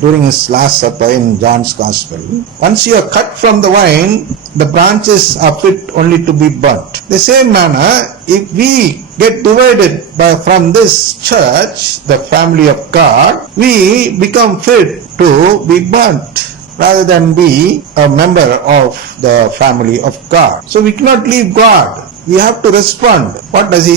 during his last supper in John's Gospel. Once you are cut from the vine, the branches are fit only to be burnt. The same manner, if we get divided from this church, the family of God, we become fit to be burnt rather than be a member of the family of God. So we cannot leave God. We have to respond. What does he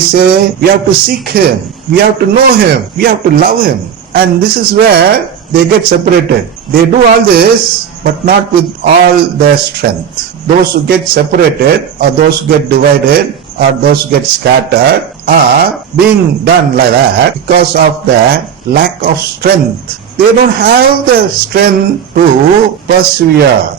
say? We have to seek him. We have to know him. We have to love him. And this is where they get separated. They do all this, but not with all their strength. Those who get separated, or those who get divided, or those who get scattered, are being done like that because of the lack of strength. They don't have the strength to persevere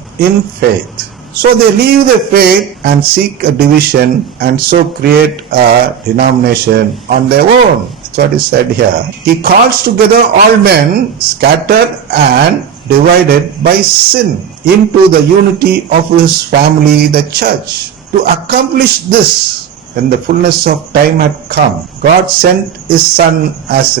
in faith. So they leave the faith and seek a division and so create a denomination on their own. That's what is said here. He calls together all men scattered and divided by sin into the unity of his family, the church. To accomplish this, when the fullness of time had come, God sent his Son as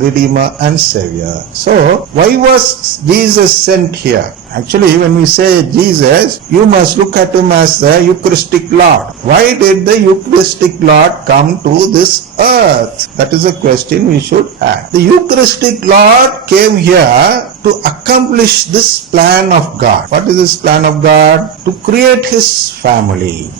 Redeemer and Savior. So, why was Jesus sent here? Actually, when we say Jesus, you must look at him as the Eucharistic Lord. Why did the Eucharistic Lord come to this earth? That is a question we should ask. The Eucharistic Lord came here to accomplish this plan of God. What is this plan of God? To create his family.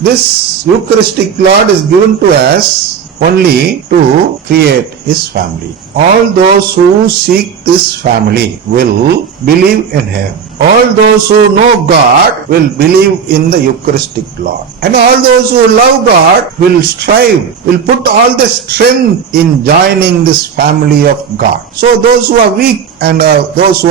This Eucharistic Lord is given to us only to create his family. All those who seek this family will believe in him. All those who know God will believe in the Eucharistic Lord. And all those who love God will strive, will put all the strength in joining this family of God. So those who are weak and those who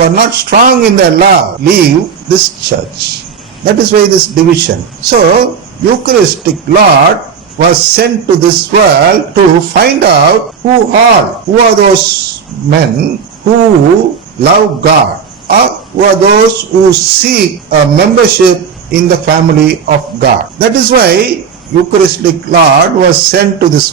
are not strong in their love, leave this church. That is why this division. So, Eucharistic Lord was sent to this world to find out who are those men who love God, or who are those who seek a membership in the family of God. That is why Eucharistic Lord was sent to this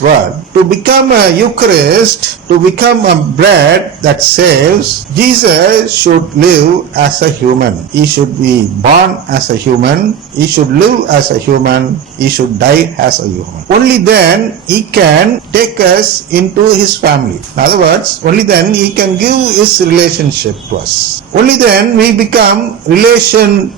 world to become a Eucharist, to become a bread that saves. Jesus should live as a human. He should be born as a human. He should live as a human. He should die as a human. Only then he can take us into his family. In other words, only then he can give his relationship to us. Only then we become relation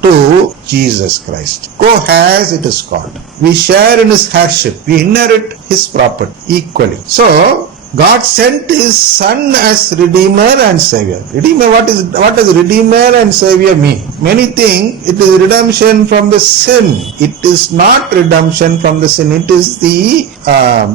to Jesus Christ. Co-heirs it is called. We share in his heirship. We inherit his property equally. So, God sent his Son as Redeemer and Savior. Redeemer, what does Redeemer and Savior mean? Many think it is redemption from the sin. It is not redemption from the sin. It is the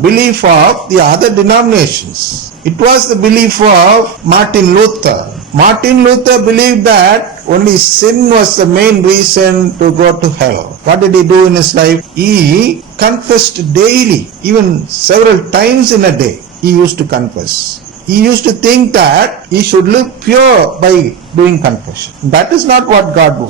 belief of the other denominations. It was the belief of Martin Luther. Martin Luther believed that only sin was the main reason to go to hell. What did he do in his life? He confessed daily, even several times in a day. He used to confess. He used to think that he should live pure by doing confession. That is not what God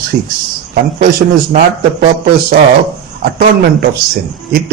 seeks. Confession is not the purpose of atonement of sin. It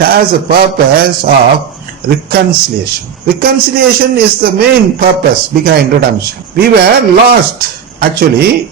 has a purpose of reconciliation. Reconciliation is the main purpose behind redemption. We were lost. Actually,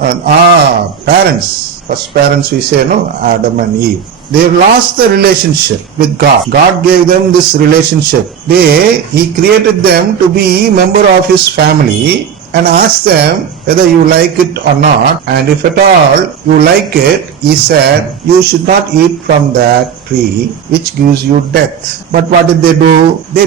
our parents, first parents we say, Adam and Eve, they lost the relationship with God. God gave them this relationship. He created them to be member of his family and asked them whether you like it or not. And if at all you like it, he said, you should not eat from that tree which gives you death. But what did they do? They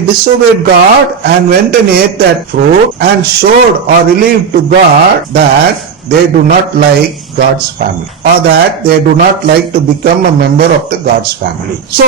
disobeyed God and went and ate that fruit and showed or relieved to God that they do not like God's family, or that they do not like to become a member of the God's family. So,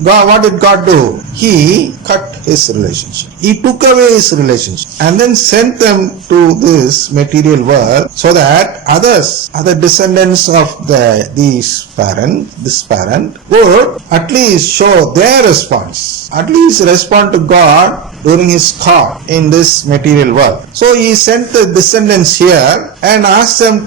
what did God do? He cut his relationship. He took away his relationship and then sent them to this material world so that other descendants of this parent would at least show their response, at least respond to God during his call in this material world. So he sent the descendants here and asked them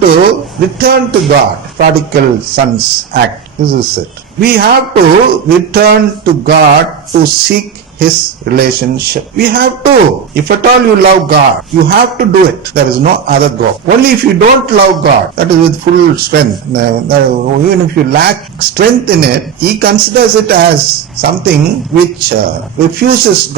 to return to God. Prodigal Sons Act. This is it. We have to return to God to seek His relationship. We have to. If at all you love God, you have to do it. There is no other go. Only if you don't love God, that is with full strength. Even if you lack strength in it, He considers it as something which refuses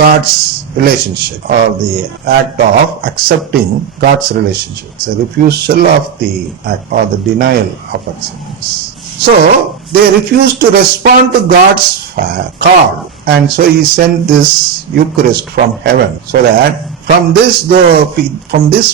God's relationship, or the act of accepting God's relationship. It's a refusal of the act, or the denial of acceptance. So they refused to respond to God's call, and so He sent this Eucharist from heaven, so that from this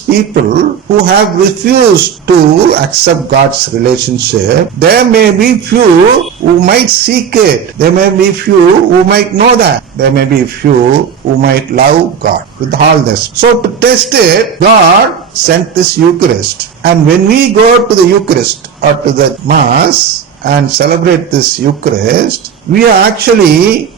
people who have refused to accept God's relationship, there may be few who might seek it. There may be few who might know that. There may be few who might love God with all this. So to test it, God sent this Eucharist. And when we go to the Eucharist or to the Mass and celebrate this Eucharist, we are actually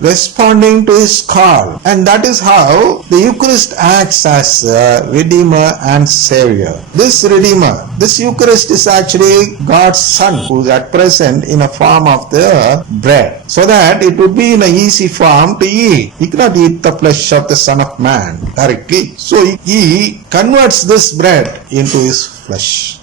responding to His call. And that is how the Eucharist acts as a Redeemer and Savior. This Redeemer, this Eucharist is actually God's Son, who is at present in a form of the bread, so that it would be in an easy form to eat. He cannot eat the flesh of the Son of Man directly. So He converts this bread into His flesh.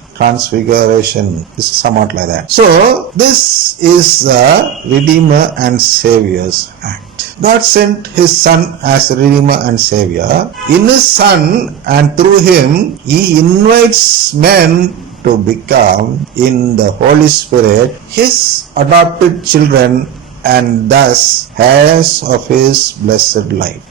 Transfiguration is somewhat like that. So this is the Redeemer and Savior's act. God sent His Son as Redeemer and Savior. In His Son and through Him, He invites men to become in the Holy Spirit His adopted children, and thus heirs of His blessed life.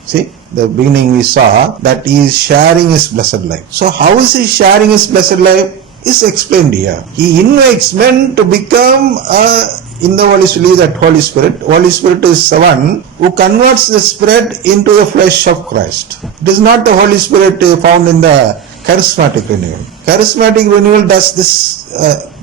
See, the beginning we saw that He is sharing His blessed life. So how is He sharing His blessed life? Is explained here. He invites men to become in the Holy Spirit, that Holy Spirit. Holy Spirit is the one who converts the Spirit into the flesh of Christ. It is not the Holy Spirit found in the charismatic renewal. Charismatic renewal does this,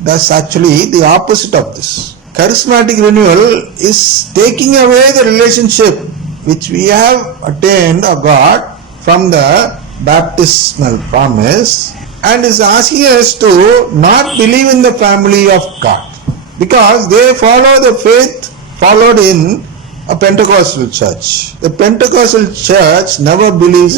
does actually the opposite of this. Charismatic renewal is taking away the relationship which we have attained of God from the baptismal promise, and is asking us to not believe in the family of God, because they follow the faith followed in a Pentecostal church. The Pentecostal church never believes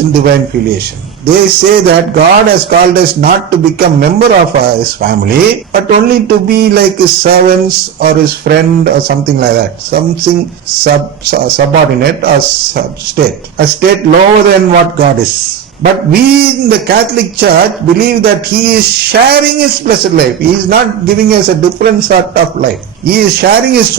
in divine filiation. They say that God has called us not to become member of His family, but only to be like His servants or His friend or something like that. Something subordinate or state. A state lower than what God is. But we in the Catholic Church believe that He is sharing His blessed life. He is not giving us a different sort of life. He is sharing His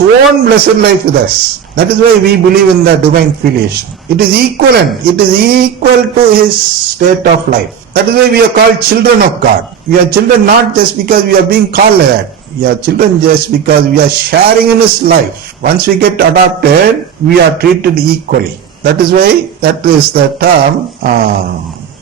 own blessed life with us. That is why we believe in the divine filiation. It is equivalent. It is equal to His state of life. That is why we are called children of God. We are children not just because we are being called like that. We are children just because we are sharing in His life. Once we get adopted, we are treated equally. That is why that is the term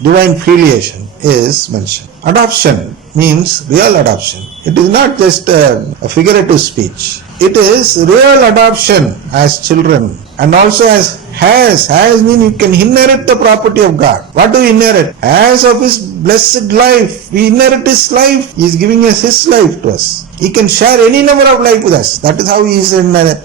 divine filiation is mentioned. Adoption means real adoption. It is not just a figurative speech. It is real adoption as children, and also as heirs. Heirs mean you can inherit the property of God. What do we inherit? Heirs of His blessed life. We inherit His life. He is giving us His life to us. He can share any number of life with us. That is how He is in a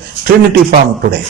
Trinity form today.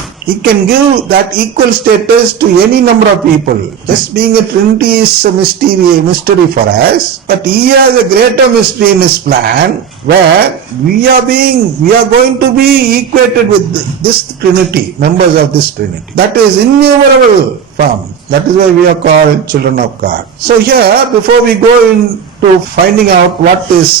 He can give that equal status to any number of people. Just being a Trinity is a mystery for us, but He has a greater mystery in His plan, where we are going to be equated with this Trinity, members of this Trinity. That is innumerable form. That is why we are called children of God. So here, before we go into finding out what is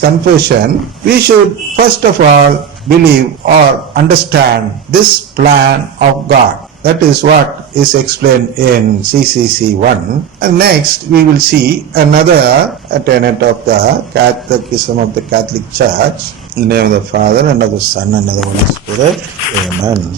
confession, we should first of all believe or understand this plan of God. That is what is explained in CCC 1. And next we will see another tenet of the Catechism of the Catholic Church. In the name of the Father, and of the Son, and of the Holy Spirit. Amen.